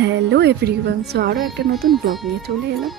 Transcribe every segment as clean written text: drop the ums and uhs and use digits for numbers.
Hello everyone, so আরও একটা নতুন ব্লগ নিয়ে চলে এলাম।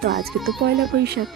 তো আজকে তো পয়লা বৈশাখ।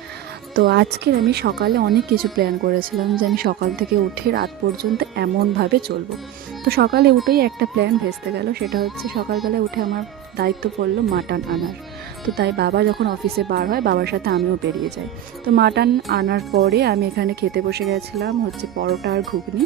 তো আজকের আমি সকালে অনেক কিছু প্ল্যান করেছিলাম যে আমি সকাল থেকে উঠে রাত পর্যন্ত এমনভাবে চলবো। তো সকালে উঠেই একটা প্ল্যান ভেস্তে গেল, সেটা হচ্ছে সকালবেলায় উঠে আমার দায়িত্ব পড়লো মাটন আনার। তো তাই বাবা যখন অফিসে বার হয় বাবার সাথে আমিও বেরিয়ে যাই। তো মাটন আনার পরে আমি এখানে খেতে বসে গেছিলাম হচ্ছে পরোটা আর ঘুগনি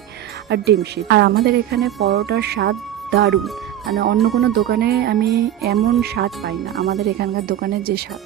আর ডিম সিদ্ধ। আর আমাদের এখানে পরোটার স্বাদ দারুণ, মানে অন্য কোনো দোকানে আমি এমন স্বাদ পাই না আমাদের এখানকার দোকানের যে স্বাদ।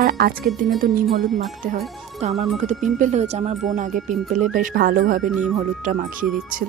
আর আজকের দিনে তো নিম হলুদ মাখতে হয়, তো আমার মুখে তো পিম্পল হয়েছে। আমার বোন আগে পিম্পলে বেশ ভালোভাবে নিম হলুদটা মাখিয়ে দিচ্ছিল।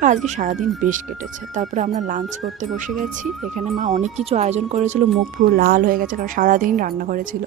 আর আজকে সারাদিন বেশ কেটেছে। তারপরে আমরা লাঞ্চ করতে বসে গেছি। এখানে মা অনেক কিছু আয়োজন করেছিল, মুখ পুরো লাল হয়ে গেছে কারণ সারাদিন রান্না করেছিল।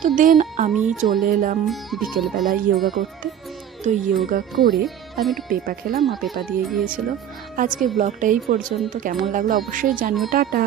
তো দেন আমি চলে এলাম বিকেলবেলা ইয়োগা করতে। তো ইয়োগা করে আমি একটু পেঁপা খেলাম, মা পেঁপা দিয়ে গিয়েছিল। আজকের ব্লগটা এই পর্যন্ত, কেমন লাগলো অবশ্যই জানিও। টাটা।